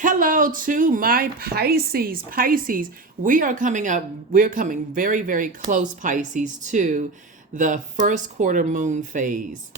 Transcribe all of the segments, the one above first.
Hello to my Pisces. Pisces, we're coming very, very close, Pisces, to the first quarter moon phase.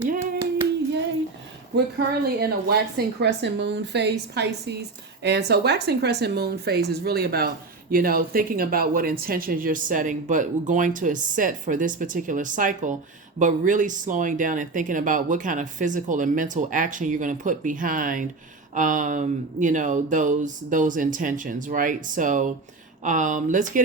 Yay, yay. We're currently in a waxing crescent moon phase, Pisces. And so waxing crescent moon phase is really about, thinking about what intentions you're setting, but we're going to set for this particular cycle, but really slowing down and thinking about what kind of physical and mental action you're going to put behind those intentions, right? So let's get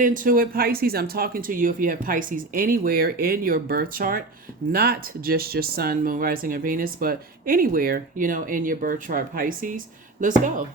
into it, Pisces. I'm talking to you if you have Pisces anywhere in your birth chart, not just your sun, moon, rising, or Venus, but anywhere, in your birth chart, Pisces. Let's go.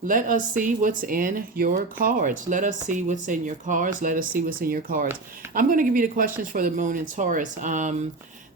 Let us see what's in your cards. Let us see what's in your cards. Let us see what's in your cards. I'm going to give you the questions for the moon in Taurus.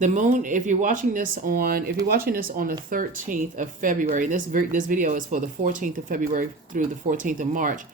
The moon, if you're watching this on the 13th of February, this video is for the 14th of February through the 14th of March.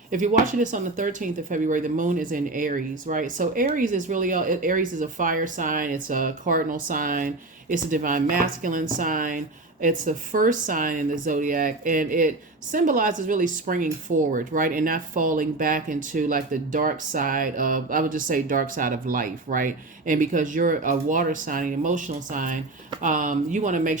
If you're watching this on the 13th of February, the moon is in Aries, right? So Aries is Aries is a fire sign. It's a cardinal sign. It's a divine masculine sign. It's the first sign in the zodiac, and it symbolizes really springing forward, right? And not falling back into like the dark side of, I would just say dark side of life, right? And because you're a water sign, an emotional sign, you want to make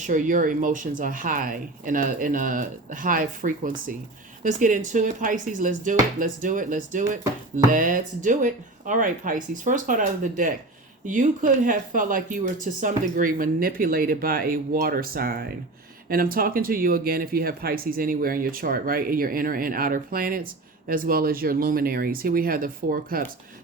sure your emotions are high, in a high frequency. Let's get into it, Pisces. Let's do it. Let's do it. Let's do it. Let's do it. All right, Pisces. First card out of the deck. You could have felt like you were to some degree manipulated by a water sign. And I'm talking to you again if you have Pisces anywhere in your chart, right? In your inner and outer planets, as well as your luminaries. Here we have the Four of Cups.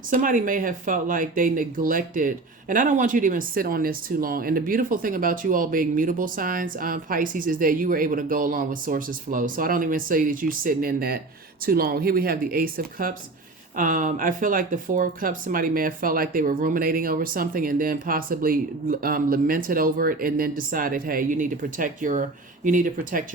Somebody may have felt like they neglected, and I don't want you to even sit on this too long. And the beautiful thing about you all being mutable signs, Pisces, is that you were able to go along with sources flow. So I don't even say that you sitting in that too long. Here we have the Ace of Cups. I feel like the Four of Cups, somebody may have felt like they were ruminating over something and then possibly lamented over it, and then decided, hey, you need to protect your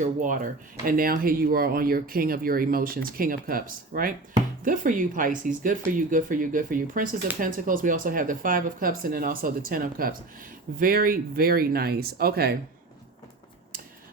water. And now here you are on your king of your emotions, King of Cups, right? Good for you, Pisces. Good for you. Good for you. Good for you. Princess of Pentacles. We also have the Five of Cups and then also the Ten of Cups. Very, very nice. Okay.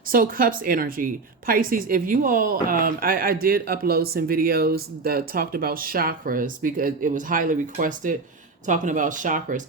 So cups energy, Pisces, if you all, I did upload some videos that talked about chakras because it was highly requested, talking about chakras.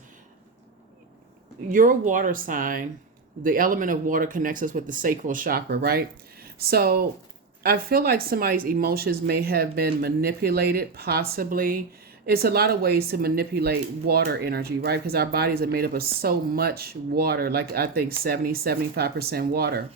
Your water sign, the element of water connects us with the sacral chakra, right? So I feel like somebody's emotions may have been manipulated, possibly. It's a lot of ways to manipulate water energy, right? Because our bodies are made up of so much water, like I think 75% water.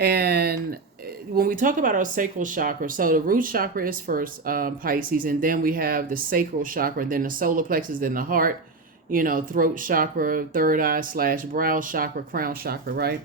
And when we talk about our sacral chakra, so the root chakra is first, Pisces, and then we have the sacral chakra, then the solar plexus, then the heart, throat chakra, third eye / brow chakra, crown chakra, right?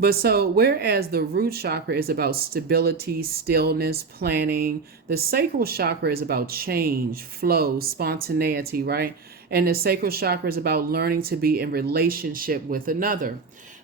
But so whereas the root chakra is about stability, stillness, planning, the sacral chakra is about change, flow, spontaneity, right? And the sacral chakra is about learning to be in relationship with another.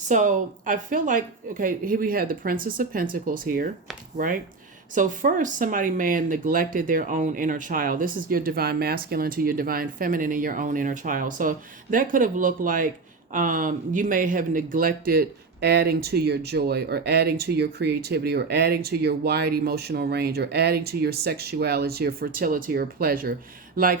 So I feel like, okay, here we have the Princess of Pentacles here, right? So first, somebody may have neglected their own inner child. This is your divine masculine to your divine feminine and your own inner child. So that could have looked like you may have neglected adding to your joy or adding to your creativity or adding to your wide emotional range or adding to your sexuality or fertility or pleasure. Like,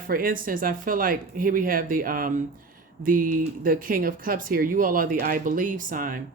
for instance, I feel like here we have the King of Cups here. You all are the I believe sign.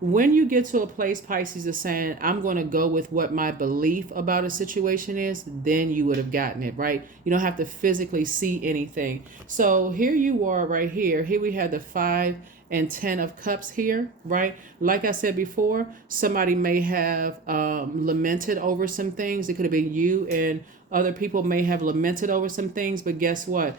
When you get to a place, Pisces is saying, I'm going to go with what my belief about a situation is, then you would have gotten it, right? You don't have to physically see anything. So here you are right here. Here we have the 5 and 10 of Cups here, right? Like I said before, somebody may have lamented over some things. It could have been you, and other people may have lamented over some things, but guess what?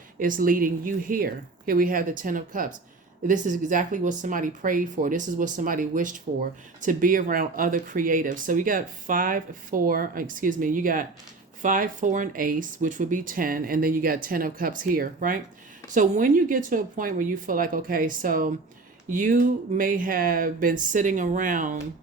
It's leading you here. Here we have the 10 of Cups. This is exactly what somebody prayed for. This is what somebody wished for, to be around other creatives. So we got 5, 4, you got 5, 4, and ace, which would be 10. And then you got 10 of Cups here, right? So when you get to a point where you feel like, okay, so you may have been sitting around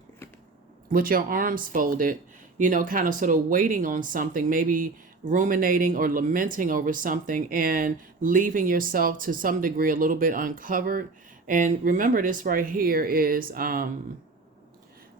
with your arms folded, kind of sort of waiting on something, maybe ruminating or lamenting over something and leaving yourself to some degree a little bit uncovered. And remember, this right here is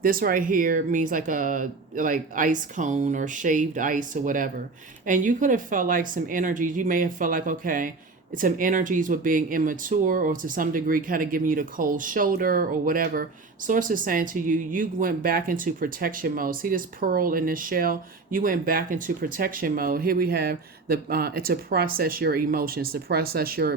This right here means like a like ice cone or shaved ice or whatever. And you could have felt like some energies. You may have felt like, okay, some energies were being immature or to some degree kind of giving you the cold shoulder or whatever. Source is saying to you, you went back into protection mode. See this pearl in this shell? You went back into protection mode. Here we have the to process your emotions, to process your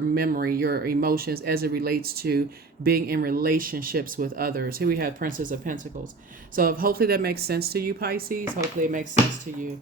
memory, your emotions as it relates to being in relationships with others. Here we have Princess of Pentacles. So hopefully that makes sense to you, Pisces. Hopefully it makes sense to you.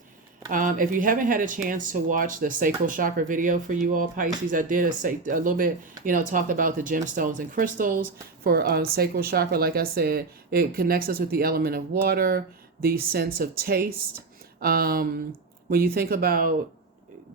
If you haven't had a chance to watch the sacral chakra video for you all, Pisces, I did a little bit, talk about the gemstones and crystals for sacral chakra. Like I said, it connects us with the element of water, the sense of taste. When you think about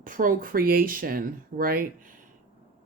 procreation, right?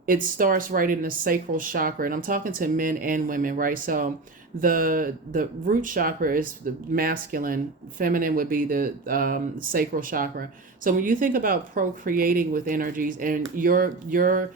It starts right in the sacral chakra, and I'm talking to men and women, right? So the root chakra is the masculine, feminine would be the sacral chakra. So when you think about procreating with energies and your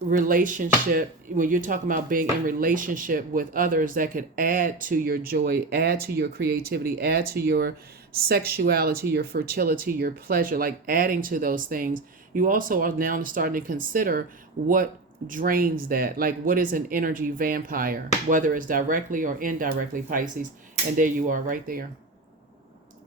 relationship, when you're talking about being in relationship with others, that could add to your joy, add to your creativity, add to your sexuality, your fertility, your pleasure, like adding to those things. You also are now starting to consider what drains that, like what is an energy vampire, whether it's directly or indirectly, Pisces. And there you are right there,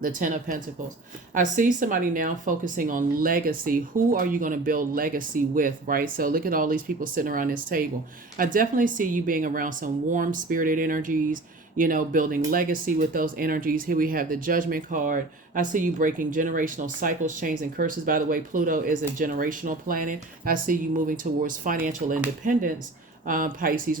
the Ten of Pentacles. I see somebody now focusing on legacy. Who are you going to build legacy with, right? So look at all these people sitting around this table. I definitely see you being around some warm spirited energies, building legacy with those energies. Here we have the Judgment card. I see you breaking generational cycles, chains, and curses. By the way, Pluto is a generational planet. I see you moving towards financial independence, Pisces,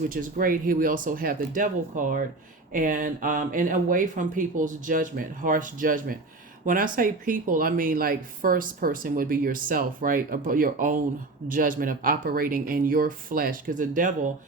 which is great. Here we also have the Devil card, and away from people's judgment, harsh judgment. When I say people, I mean like first person would be yourself, right? About your own judgment of operating in your flesh, because the devil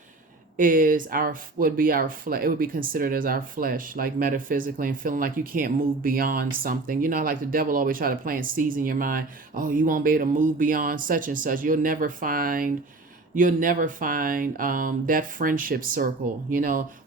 is would be our flesh. It would be considered as our flesh, like metaphysically, and feeling like you can't move beyond something. Like the devil always try to plant seeds in your mind. Oh, you won't be able to move beyond such and such. You'll never find that friendship circle.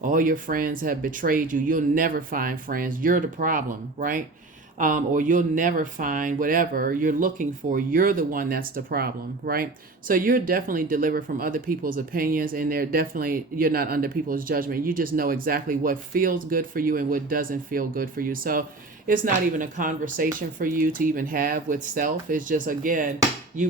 All your friends have betrayed you. You'll never find friends. You're the problem, right? Or you'll never find whatever you're looking for. You're the one that's the problem, right? So you're definitely delivered from other people's opinions, and you're not under people's judgment. You just know exactly what feels good for you and what doesn't feel good for you. So it's not even a conversation for you to even have with self. It's just, again, you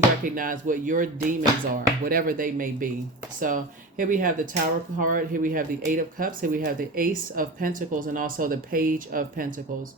recognize what your demons are, whatever they may be. So here we have the Tower card. Here we have the Eight of Cups. Here we have the Ace of Pentacles, and also the Page of Pentacles.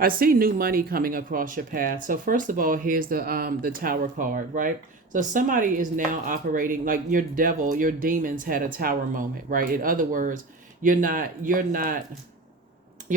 I see new money coming across your path. So first of all, here's the Tower card, right? So somebody is now operating like your demons had a tower moment, right? In other words, you're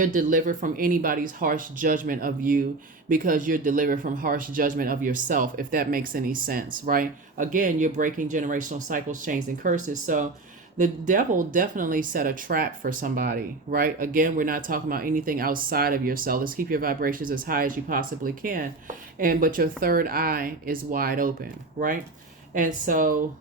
delivered from anybody's harsh judgment of you, because you're delivered from harsh judgment of yourself, if that makes any sense, right? Again, you're breaking generational cycles, chains, and curses. So the devil definitely set a trap for somebody, right? Again, we're not talking about anything outside of yourself. Let's keep your vibrations as high as you possibly can. But your third eye is wide open, right? And so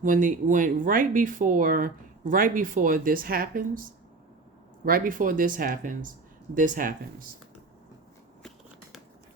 when right before this happens, this happens.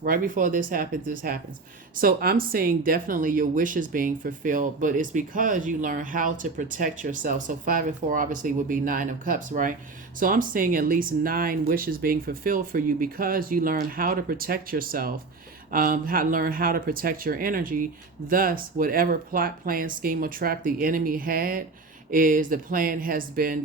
Right before this happens. So I'm seeing definitely your wishes being fulfilled, but it's because you learn how to protect yourself. So 5 and 4 obviously would be 9 of Cups, right? So I'm seeing at least 9 wishes being fulfilled for you, because you learn how to protect yourself, learn how to protect your energy. Thus, whatever plot, plan, scheme, or trap the enemy had, is the plan has been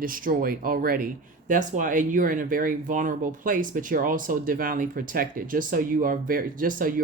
destroyed already. That's why, and you're in a very vulnerable place, but you're also divinely protected. Just so you are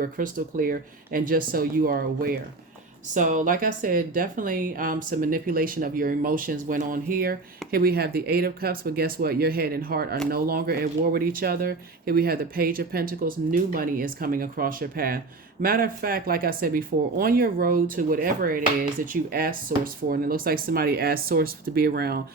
crystal clear, and just so you are aware. So, like I said, definitely some manipulation of your emotions went on here. Here we have the Eight of Cups, but guess what? Your head and heart are no longer at war with each other. Here we have the Page of Pentacles. New money is coming across your path. Matter of fact, like I said before, on your road to whatever it is that you asked Source for, and it looks like somebody asked Source to be around,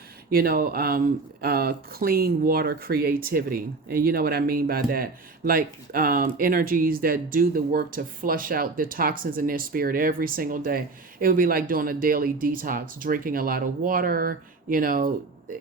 clean water creativity. And you know what I mean by that. Like energies that do the work to flush out the toxins in their spirit every single day. It would be like doing a daily detox, drinking a lot of water,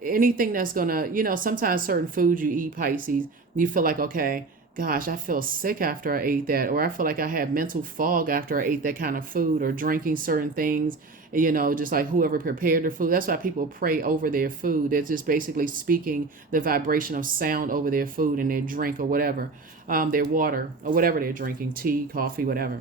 anything that's gonna, sometimes certain foods you eat, Pisces, you feel like, okay, gosh, I feel sick after I ate that, or I feel like I have mental fog after I ate that kind of food, or drinking certain things, just like whoever prepared the food. That's why people pray over their food. They're just basically speaking the vibration of sound over their food and their drink or whatever, their water or whatever they're drinking, tea, coffee, whatever.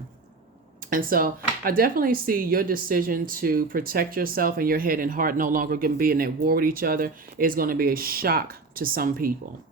And so I definitely see your decision to protect yourself and your head and heart no longer going to be in at war with each other is going to be a shock to some people.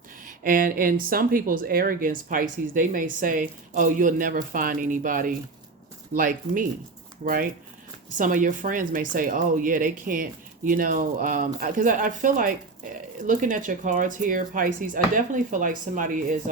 And in some people's arrogance, Pisces, they may say, oh, you'll never find anybody like me, right? Some of your friends may say, oh, yeah, they can't, because I feel like looking at your cards here, Pisces, I definitely feel like somebody is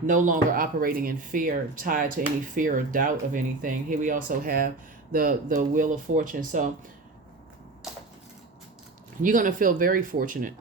no longer operating in fear, tied to any fear or doubt of anything. Here we also have the Wheel of Fortune. So you're going to feel very fortunate.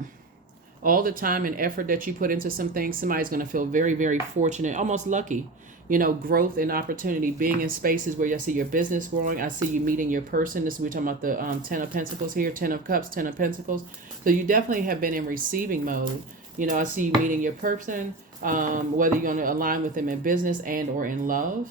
All the time and effort that you put into some things, somebody's going to feel very, very fortunate, almost lucky. Growth and opportunity, being in spaces where you see your business growing. I see you meeting your person. This is, we're talking about the 10 of Pentacles here, 10 of Cups, 10 of Pentacles. So you definitely have been in receiving mode. I see you meeting your person, whether you're going to align with them in business and or in love.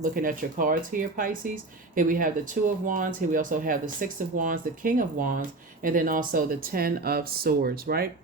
Looking at your cards here, Pisces. Here we have the 2 of Wands. Here we also have the 6 of Wands, the King of Wands, and then also the 10 of Swords, right?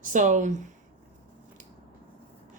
So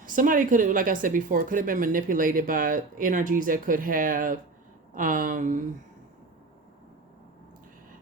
somebody could have, like I said before, could have been manipulated by energies that could have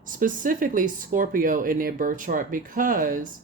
specifically Scorpio in their birth chart, because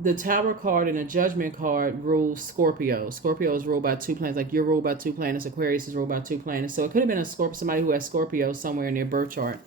the Tower card and the Judgment card rules Scorpio. Scorpio is ruled by 2 planets, like you're ruled by 2 planets. Aquarius is ruled by 2 planets. So it could have been somebody who has Scorpio somewhere in their birth chart.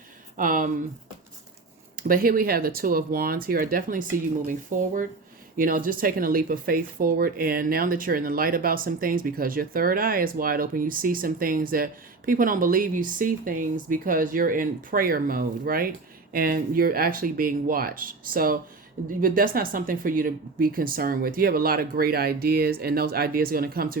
But here we have the 2 of Wands here. I definitely see you moving forward. Just taking a leap of faith forward. And now that you're in the light about some things, because your third eye is wide open, you see some things that people don't believe. You see things because you're in prayer mode, right? And you're actually being watched. So, but that's not something for you to be concerned with. You have a lot of great ideas, and those ideas are going to come to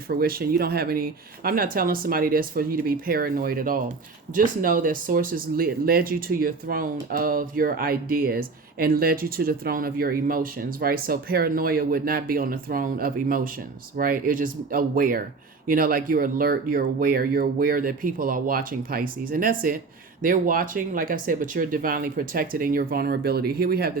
fruition. You don't have any, I'm not telling somebody this for you to be paranoid at all. Just know that sources led you to your throne of your ideas and led you to the throne of your emotions, right? So paranoia would not be on the throne of emotions, right? It's just aware, like you're alert, you're aware that people are watching, Pisces, and that's it. They're watching, like I said, but you're divinely protected in your vulnerability. Here we have the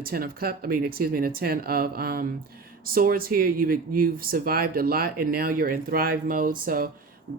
10 of the 10 of Swords here. You've survived a lot, and now you're in thrive mode. So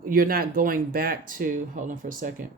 you're not going back to, hold on for a second.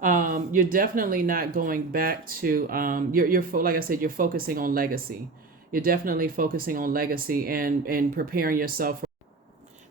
You're definitely not going back to, like I said, you're focusing on legacy. You're definitely focusing on legacy and preparing yourself for.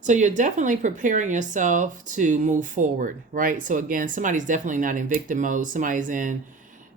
So you're definitely preparing yourself to move forward, right? So again, somebody's definitely not in victim mode. Somebody's in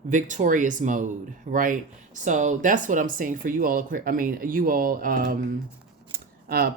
victorious mode, right? So that's what I'm saying for you all.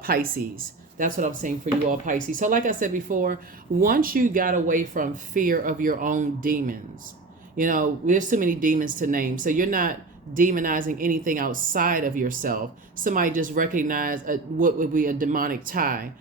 Pisces. That's what I'm saying for you all, Pisces. So like I said before, once you got away from fear of your own demons, there's too many demons to name. So you're not demonizing anything outside of yourself. Somebody just recognize what would be a demonic tied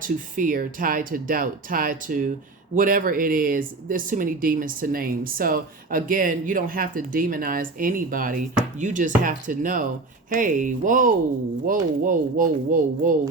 to fear, tied to doubt, tied to whatever it is. There's too many demons to name. So again, you don't have to demonize anybody. You just have to know, hey, whoa.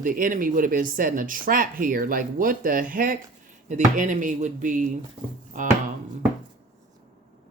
The enemy would have been setting a trap here. Like, what the heck? The enemy would be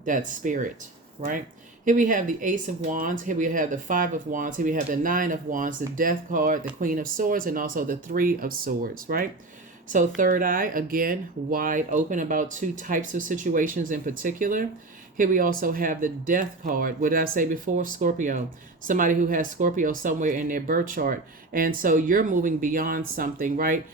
that spirit, right? Here we have the Ace of Wands. Here we have the 5 of Wands. Here we have the 9 of Wands, the Death card, the Queen of Swords, and also the 3 of Swords, right? So third eye, again, wide open about 2 types of situations in particular. Here we also have the Death card. What did I say before? Scorpio. Somebody who has Scorpio somewhere in their birth chart. And so you're moving beyond something, right?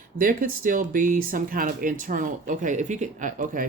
There could still be some kind of internal,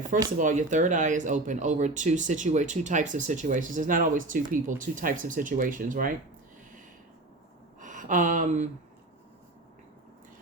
first of all, your third eye is open over 2 types of situations. It's not always 2 people, 2 types of situations, right?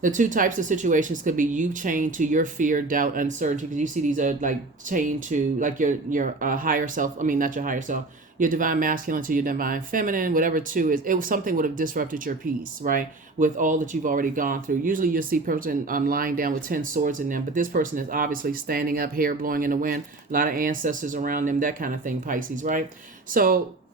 The 2 types of situations could be you chained to your fear, doubt, uncertainty. Because you see these are like chained to like your higher self. I mean, not your higher self. Your divine masculine to your divine feminine. Whatever 2 is, it was something would have disrupted your peace, right? With all that you've already gone through. Usually you'll see a person lying down with 10 swords in them, but this person is obviously standing up, hair blowing in the wind, a lot of ancestors around them, that kind of thing, Pisces, right? So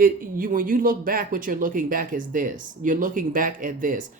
when you look back, what you're looking back is this. You're looking back at this.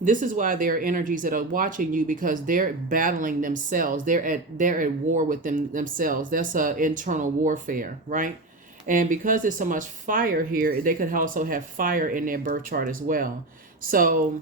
This is why there are energies that are watching you, because they're battling themselves. They're at war with themselves. That's a internal warfare, right? And because there's so much fire here, they could also have fire in their birth chart as well. So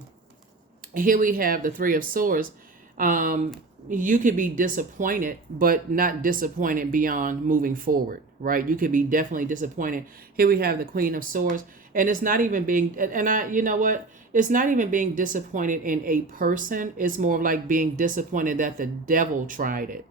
here we have the Three of Swords. You could be disappointed, but not disappointed beyond moving forward, right? You could be definitely disappointed. Here we have the Queen of Swords, and it's not even being, and I, you know what? It's not even being disappointed in a person. It's more of like being disappointed that the devil tried it.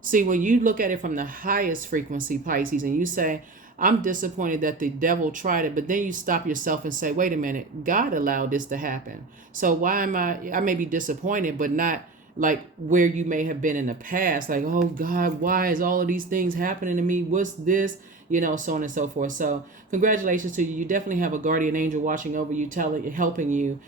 See, when you look at it from the highest frequency, Pisces, and you say, I'm disappointed that the devil tried it, but then you stop yourself and say, wait a minute, God allowed this to happen. So why am I may be disappointed, but not like where you may have been in the past, like, oh God, why is all of these things happening to me? What's this? So on and so forth. So congratulations to you. You definitely have a guardian angel watching over you, helping you,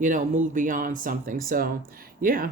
move beyond something. So yeah.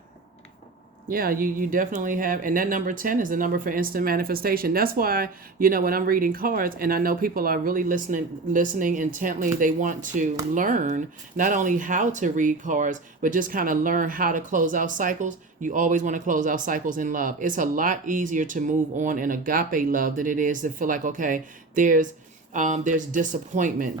Yeah, you definitely have. And that number 10 is the number for instant manifestation. That's why, when I'm reading cards and I know people are really listening intently, they want to learn not only how to read cards, but just kind of learn how to close out cycles. You always want to close out cycles in love. It's a lot easier to move on in agape love than it is to feel like, okay, there's disappointment.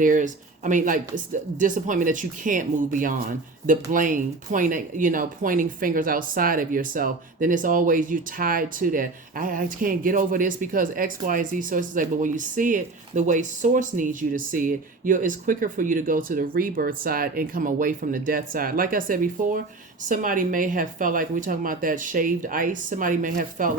It's the disappointment that you can't move beyond, the blame, pointing fingers outside of yourself. Then it's always you tied to that. I can't get over this because X, Y, and Z sources. But when you see it the way source needs you to see it, it's quicker for you to go to the rebirth side and come away from the death side. Like I said before, somebody may have felt like, we're talking about that shaved ice, somebody may have felt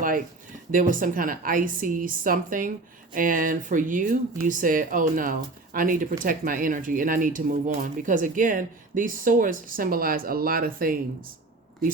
like there was some kind of icy something. And for you said, oh no, I need to protect my energy and I need to move on. Because again, these swords symbolize a lot of things. And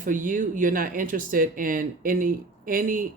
for you, you're not interested in any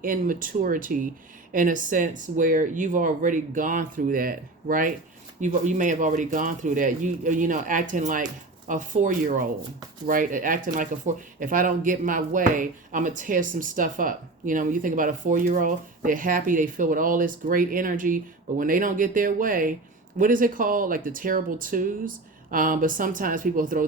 immaturity in a sense where you've already gone through that, right? You may have already gone through that. Acting like a 4-year-old, right? Acting like if I don't get my way, I'm gonna tear some stuff up. When you think about a 4-year-old, they're happy, they feel with all this great energy, but when they don't get their way, what is it called? Like the terrible twos. But sometimes people throw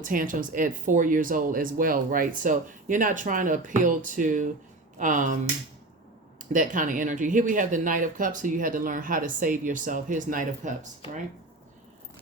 tantrums at 4 years old as well, right? So you're not trying to appeal to that kind of energy. Here we have the Knight of Cups, so you had to learn how to save yourself. Here's Knight of Cups, right?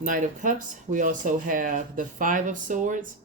Knight of Cups. We also have the Five of Swords.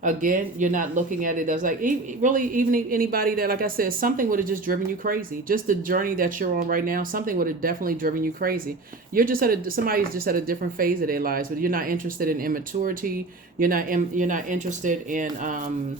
Again, you're not looking at it as like, really, even anybody that, like I said, something would have just driven you crazy. Just the journey that you're on right now, something would have definitely driven you crazy. You're just somebody's just at a different phase of their lives, but you're not interested in immaturity. You're not interested in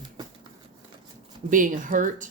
being hurt.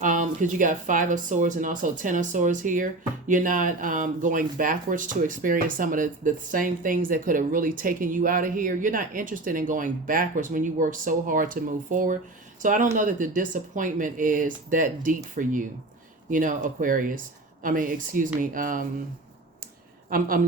Because you got Five of Swords and also 10 of Swords here. You're not going backwards to experience some of the same things that could have really taken you out of here. You're not interested in going backwards when you work so hard to move forward. So I don't know that the disappointment is that deep for you, Aquarius. I'm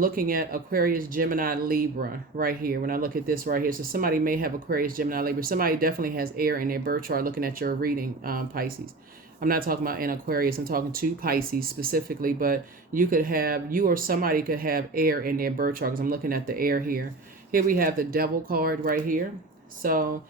looking at Aquarius, Gemini, Libra right here when I look at this right here. So somebody may have Aquarius, Gemini, Libra. Somebody definitely has air in their birth chart looking at your reading, Pisces. I'm not talking about an Aquarius. I'm talking to Pisces specifically, but you or somebody could have air in their birth chart because I'm looking at the air here. Here we have the Devil card right here. So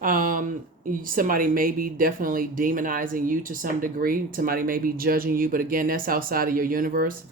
somebody may be definitely demonizing you to some degree. Somebody may be judging you, but again, that's outside of your universe.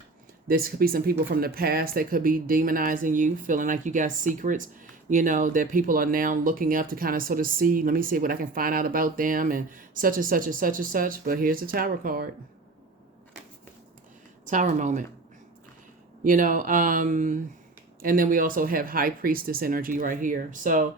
This could be some people from the past that could be demonizing you, feeling like you got secrets, that people are now looking up to kind of sort of see, let me see what I can find out about them and such and such and such and such. But here's the Tower card. Tower moment. And then we also have High Priestess energy right here. So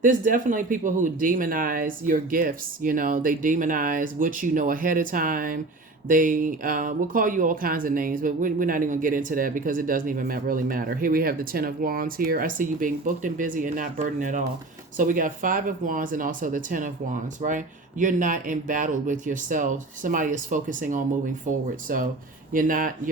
there's definitely people who demonize your gifts. They demonize what you know ahead of time. They will call you all kinds of names, but we're not even going to get into that because it doesn't even really matter. Here we have the 10 of Wands here. I see you being booked and busy and not burdened at all. So we got 5 of Wands and also the 10 of Wands, right? You're not in battle with yourself. Somebody is focusing on moving forward. So you're not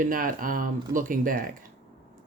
looking back.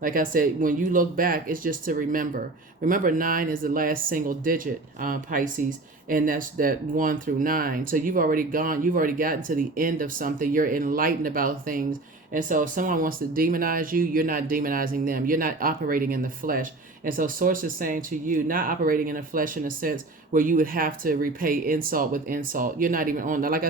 Like I said, when you look back, it's just to remember. Remember, 9 is the last single digit, Pisces, and that's that 1 through 9. So you've already gotten to the end of something. You're enlightened about things, And so if someone wants to demonize you, you're not demonizing them. You're not operating in the flesh. And so Source is saying to you, not operating in the flesh in a sense where you would have to repay insult with insult. You're not even on that. Like I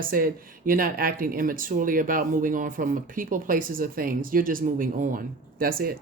said, you're not acting immaturely about moving on from people, places, or things. You're just moving on. That's it.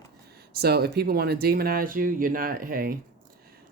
So if people want to demonize you, you're not, hey,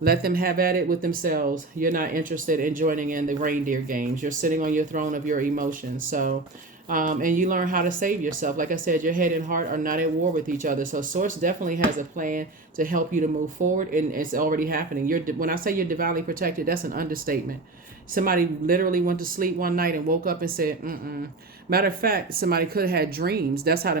let them have at it with themselves. You're not interested in joining in the reindeer games. You're sitting on your throne of your emotions. So, and you learn how to save yourself. Like I said, your head and heart are not at war with each other. So Source definitely has a plan to help you to move forward, and it's already happening. When I say you're divinely protected, that's an understatement. Somebody literally went to sleep one night and woke up and said, mm-mm. Matter of fact, somebody could have had dreams. That's how the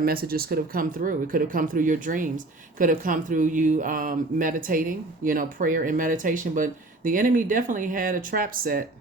messages could have come through. It could have come through your dreams. Could have come through you meditating, prayer and meditation. But the enemy definitely had a trap set.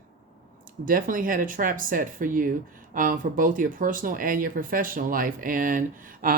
Definitely had a trap set for you, for both your personal and your professional life. And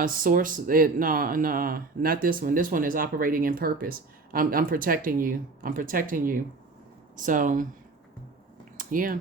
Source, no, not this one. This one is operating in purpose. I'm protecting you. I'm protecting you. So, yeah.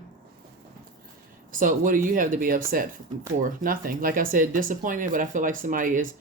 So what do you have to be upset for? Nothing. Like I said, disappointment, but I feel like somebody is,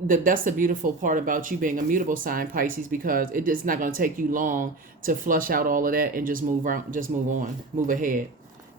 that's the beautiful part about you being a mutable sign, Pisces, because it's not going to take you long to flush out all of that and just move on, move ahead.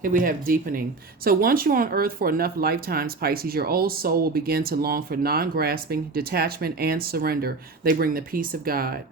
Here we have deepening. So once you're on earth for enough lifetimes, Pisces, your old soul will begin to long for non-grasping, detachment, and surrender. They bring the peace of God.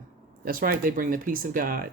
That's right. They bring the peace of God.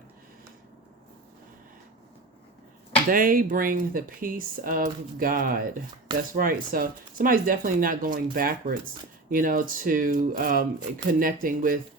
They bring the peace of God. That's right. So somebody's definitely not going backwards, to connecting with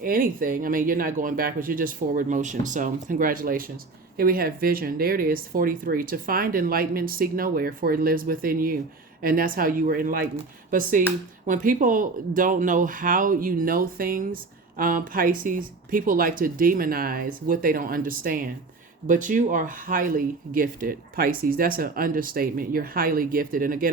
anything. I mean, you're not going backwards. You're just forward motion. So congratulations. Here we have vision. There it is, 43. To find enlightenment, seek nowhere, for it lives within you. And that's how you were enlightened. But see, when people don't know how you know things, Pisces, people like to demonize what they don't understand. But you are highly gifted, Pisces. That's an understatement. You're highly gifted. And again,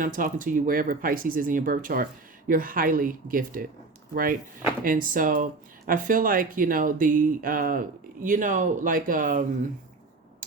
I'm talking to you wherever Pisces is in your birth chart. You're highly gifted, right? And so I feel like,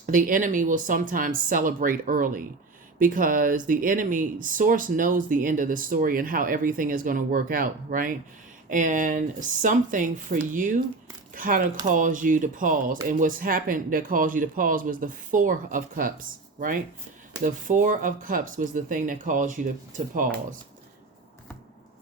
the enemy will sometimes celebrate early, because the enemy Source knows the end of the story and how everything is going to work out, right? And something for you kind of caused you to pause. And what's happened that caused you to pause was the Four of Cups, right? The Four of Cups was the thing that caused you to pause.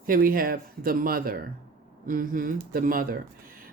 Here we have the Mother. The Mother.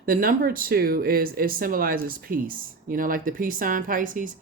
The number 2 it symbolizes peace. Like the peace sign, Pisces.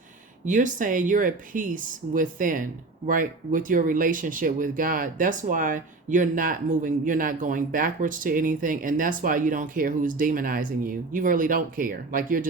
You're saying you're at peace within, right? With your relationship with God. That's why you're not moving. You're not going backwards to anything. And that's why you don't care who's demonizing you. You really don't care. Like you're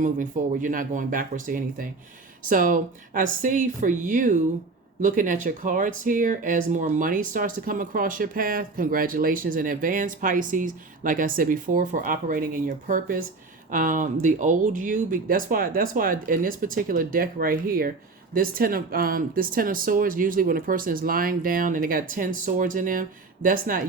moving forward. You're not going backwards to anything. So I see for you, looking at your cards here, as more money starts to come across your path, congratulations in advance, Pisces. Like I said before, for operating in your purpose. The old you, that's why in this particular deck right here, this ten of swords, usually when a person is lying down and they got 10 swords in them, that's not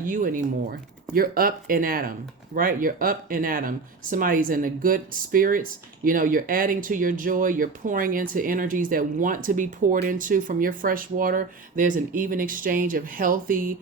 you anymore. You're up and at 'em, right? You're up and at 'em. Somebody's in the good spirits. You're adding to your joy. You're pouring into energies that want to be poured into from your fresh water. There's an even exchange of a healthy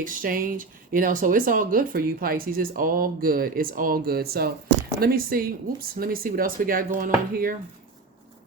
exchange. So it's all good for you, Pisces. It's all good. It's all good. So let me see what else we got going on here.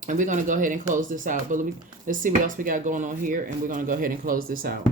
And we're going to go ahead and close this out. But let's see what else we got going on here. And we're going to go ahead and close this out.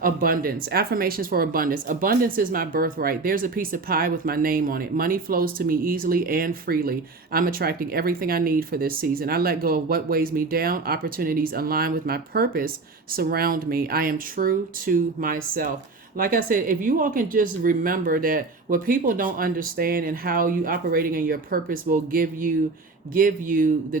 Abundance. Affirmations for abundance. Abundance is my birthright. There's a piece of pie with my name on it. Money flows to me easily and freely. I'm attracting everything I need for this season. I let go of what weighs me down. Opportunities align with my purpose surround me. I am true to myself. Like I said, if you all can just remember that what people don't understand and how you operating in your purpose will give you the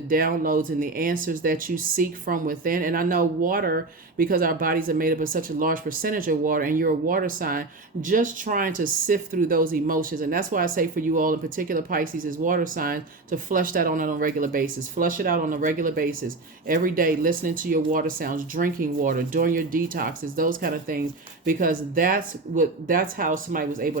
downloads and the answers that you seek from within. And I know water, because our bodies are made up of such a large percentage of water, and you're a water sign, just trying to sift through those emotions. And that's why I say for you all, in particular Pisces is water signs, to flush that on a regular basis. Flush it out on a regular basis. Every day, listening to your water sounds, drinking water, doing your detoxes, those kind of things, because that's how somebody was able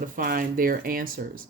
to find their answers.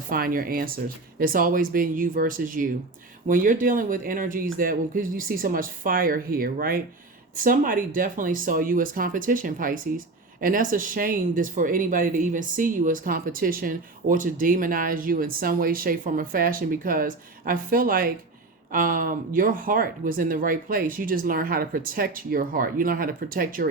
Find your answers. It's always been you versus you. When you're dealing with energies because you see so much fire here, right? Somebody definitely saw you as competition, Pisces. And that's a shame this for anybody to even see you as competition or to demonize you in some way, shape, form, or fashion, because I feel like your heart was in the right place. You just learn how to protect your heart. You learn how to protect your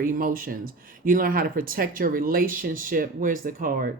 emotions. You learn how to protect your relationship. Where's the card?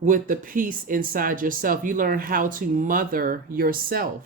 With the peace inside yourself. You learn how to mother yourself,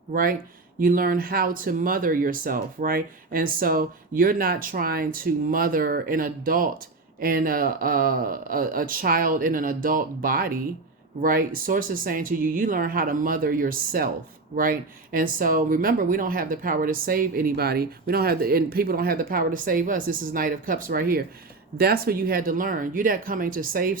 right? You learn how to mother yourself, right? And so you're not trying to mother an adult and a child in an adult body, right? Source is saying to you, you learn how to mother yourself, right? And so remember, we don't have the power to save anybody. We don't have the, and people don't have the power to save us. This is Knight of Cups right here. That's what you had to learn. You're not coming to save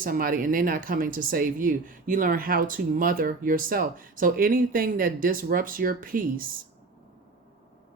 somebody and they're not coming to save you. You learn how to mother yourself. So anything that disrupts your peace,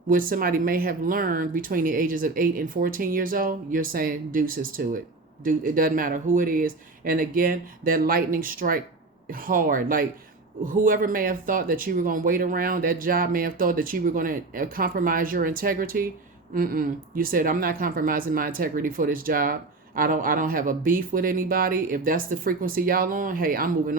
which somebody may have learned between the ages of 8 and 14 years old, you're saying deuces to it. It doesn't matter who it is. And again, that lightning strike hard. Like whoever may have thought that you were going to wait around, that job may have thought that you were going to compromise your integrity. You said, I'm not compromising my integrity for this job. I don't have a beef with anybody. If that's the frequency y'all on, hey, I'm moving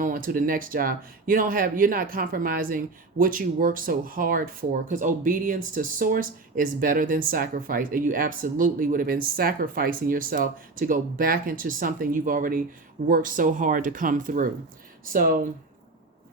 on to the next job. You're not compromising what you work so hard for, because obedience to source is better than sacrifice. And you absolutely would have been sacrificing yourself to go back into something you've already worked so hard to come through. So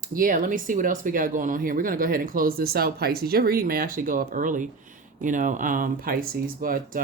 yeah, let me see what else we got going on here. We're going to go ahead and close this out, Pisces. Your reading may actually go up early, Pisces. But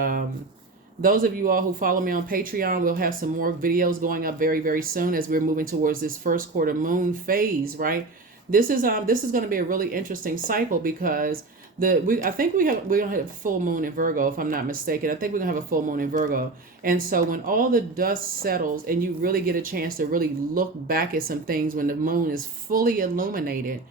those of you all who follow me on Patreon, we'll have some more videos going up very, very soon as we're moving towards this first quarter moon phase, right? This is going to be a really interesting cycle because I think we're gonna have a full moon in Virgo, if I'm not mistaken. I think we're gonna have a full moon in Virgo. And so when all the dust settles and you really get a chance to really look back at some things when the moon is fully illuminated,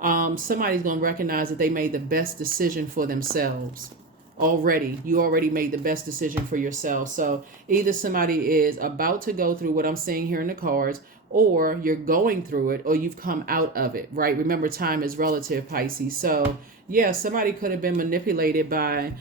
somebody's gonna recognize that they made the best decision for themselves. You already made the best decision for yourself. So either somebody is about to go through what I'm seeing here in the cards, or you're going through it, or you've come out of it, right? Remember, time is relative, Pisces. So yeah, somebody could have been manipulated by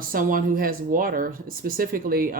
someone who has water, specifically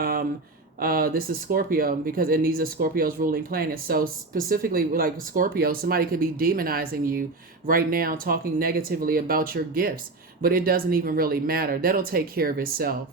this is Scorpio, and these are Scorpio's ruling planets. So specifically like Scorpio, somebody could be demonizing you right now, talking negatively about your gifts, but it doesn't even really matter. That'll take care of itself.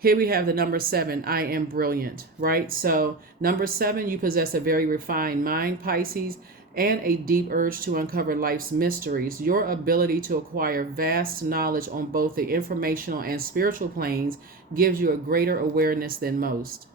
Here we have the number 7, I am brilliant, right? So number 7, you possess a very refined mind, Pisces, and a deep urge to uncover life's mysteries. Your ability to acquire vast knowledge on both the informational and spiritual planes gives you a greater awareness than most.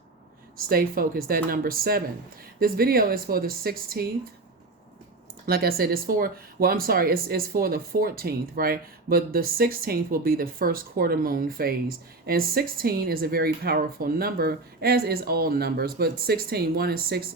Stay focused. That number 7. This video is for the 16th. Like I said, it's for the 14th, right? But the 16th will be the first quarter moon phase. And 16 is a very powerful number, as is all numbers. But 16, 1 and 6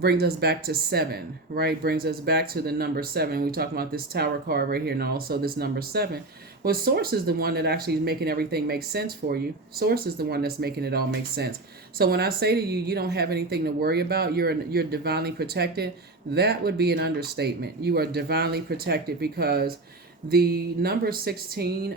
brings us back to 7, right? Brings us back to the number 7. We talk about this Tower card right here and also this number 7. Well, Source is the one that actually is making everything make sense for you. Source is the one that's making it all make sense. So when I say to you, you don't have anything to worry about, you're divinely protected, that would be an understatement. You are divinely protected because the number 16,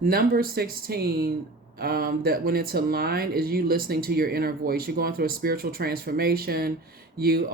number 16, that when it's aligned is you listening to your inner voice. You're going through a spiritual transformation. You're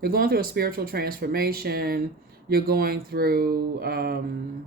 going through a spiritual transformation. You're going through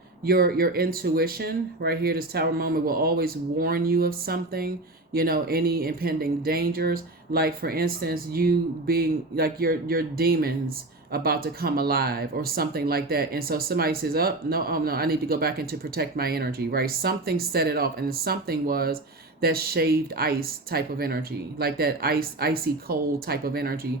your intuition right here. This Tower moment will always warn you of something, any impending dangers. Like for instance, you being like your demons about to come alive or something like that. And so somebody says, oh no, I need to go back in to protect my energy, right? Something set it off, and something was that shaved ice type of energy, like that icy cold type of energy,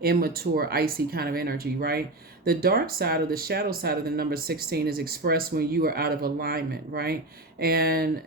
immature, icy kind of energy, right? The dark side or the shadow side of the number 16 is expressed when you are out of alignment, right? And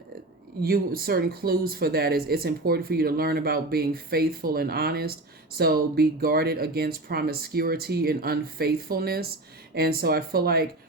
certain clues for that is it's important for you to learn about being faithful and honest. So be guarded against promiscuity and unfaithfulness. And so I feel like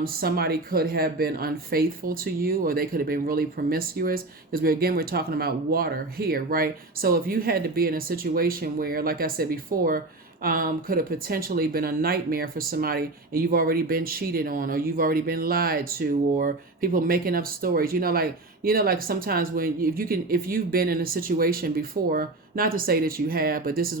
somebody could have been unfaithful to you, or they could have been really promiscuous, because we're talking about water here, right? So if you had to be in a situation where, like I said before, could have potentially been a nightmare for somebody, and you've already been cheated on, or you've already been lied to, or people making up stories, like sometimes when if you've been in a situation before, not to say that you have, but this is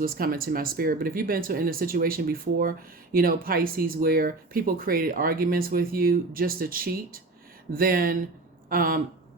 what's coming to my spirit, but if you've been in a situation before, Pisces, where people created arguments with you just to cheat, then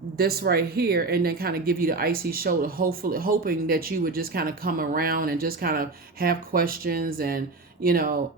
this right here, and then kind of give you the icy shoulder, hopefully hoping that you would just kind of come around and just kind of have questions, and you're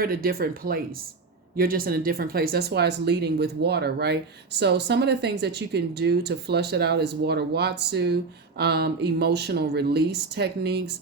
at a different place. You're just in a different place. That's why it's leading with water, right? So some of the things that you can do to flush it out is water watsu, emotional release techniques,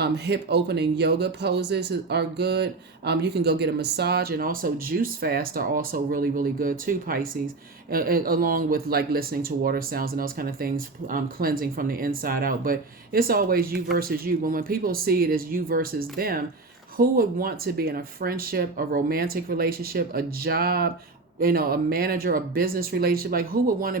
hip opening yoga poses are good. You can go get a massage, and also juice fast are also really, really good too, Pisces, along with like listening to water sounds and those kind of things, cleansing from the inside out. But it's always you versus you. But when people see it as you versus them, who would want to be in a friendship, a romantic relationship, a job, a manager, a business relationship? Like, who would want to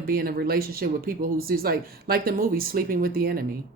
be in a relationship with people who sees like the movie Sleeping with the Enemy?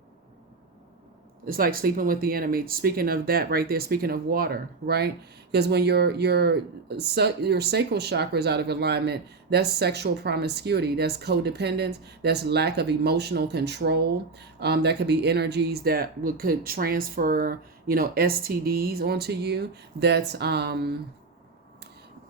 It's like sleeping with the enemy. Speaking of that right there, speaking of water, right? Because when your sacral chakra is out of alignment, that's sexual promiscuity, that's codependence, that's lack of emotional control. That could be energies that could transfer, STDs onto you. That's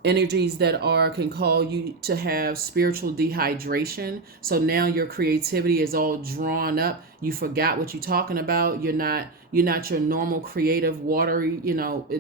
energies that can call you to have spiritual dehydration. So now your creativity is all drawn up. You forgot what you're talking about. You're not your normal creative, watery,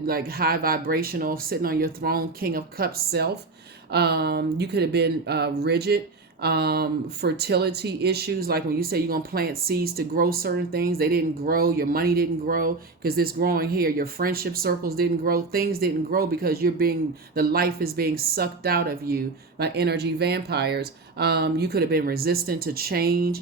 like high vibrational, sitting on your throne, King of Cups self. You could have been rigid. Fertility issues, like when you say you're going to plant seeds to grow certain things, they didn't grow, your money didn't grow because it's growing here, your friendship circles didn't grow, things didn't grow because the life is being sucked out of you by energy vampires. You could have been resistant to change,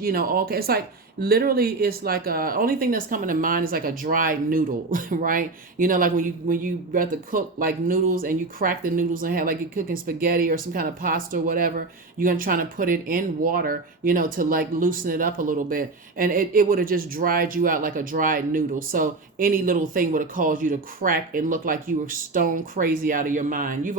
it's like literally, it's like only thing that's coming to mind is like a dried noodle, right? Like when you got to cook like noodles, and you crack the noodles and have like you're cooking spaghetti or some kind of pasta or whatever, you're gonna try to put it in water, to like loosen it up a little bit, and it would have just dried you out like a dried noodle. So any little thing would have caused you to crack and look like you were stone crazy out of your mind. You've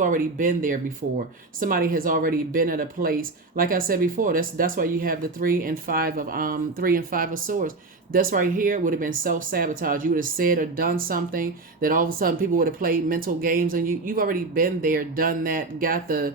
already been there before. Somebody has already been at a place, like I said before. That's why you have the 3 and 5 of swords. This right here would have been self-sabotage. You would have said or done something that all of a sudden people would have played mental games on you. You've already been there, done that, got the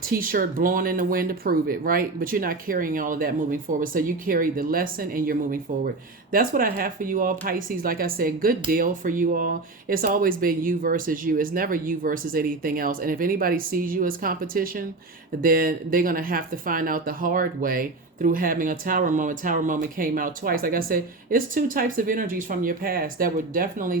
t-shirt blowing in the wind to prove it, right? But you're not carrying all of that moving forward. So you carry the lesson and you're moving forward. That's what I have for you all, Pisces. Like I said, good deal for you all. It's always been you versus you. It's never you versus anything else. And if anybody sees you as competition, then they're going to have to find out the hard way through having a tower moment. Tower moment came out twice. Like I said, it's 2 types of energies from your past that were definitely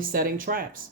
setting traps.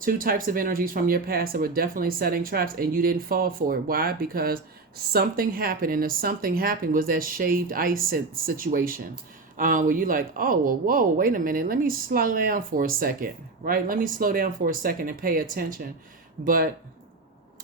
2 types of energies from your past that were definitely setting traps, and you didn't fall for it. Why? Because something happened, and the something happened was that shaved ice situation, where you like, oh, well, whoa, wait a minute, let me slow down for a second, right? Let me slow down for a second and pay attention. But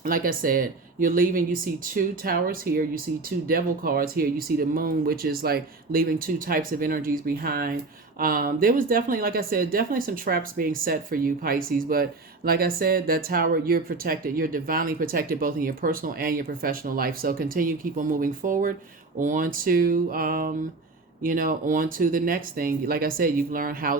like I said, you're leaving, you see 2 towers here, you see 2 devil cards here, you see the moon, which is like leaving 2 types of energies behind. There was definitely, like I said, definitely some traps being set for you, Pisces. But like I said, that tower, you're protected. You're divinely protected both in your personal and your professional life. So continue, keep on moving forward on to, on to the next thing. Like I said, you've learned how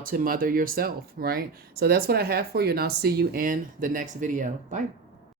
to mother yourself, right? So that's what I have for you, and I'll see you in the next video. Bye.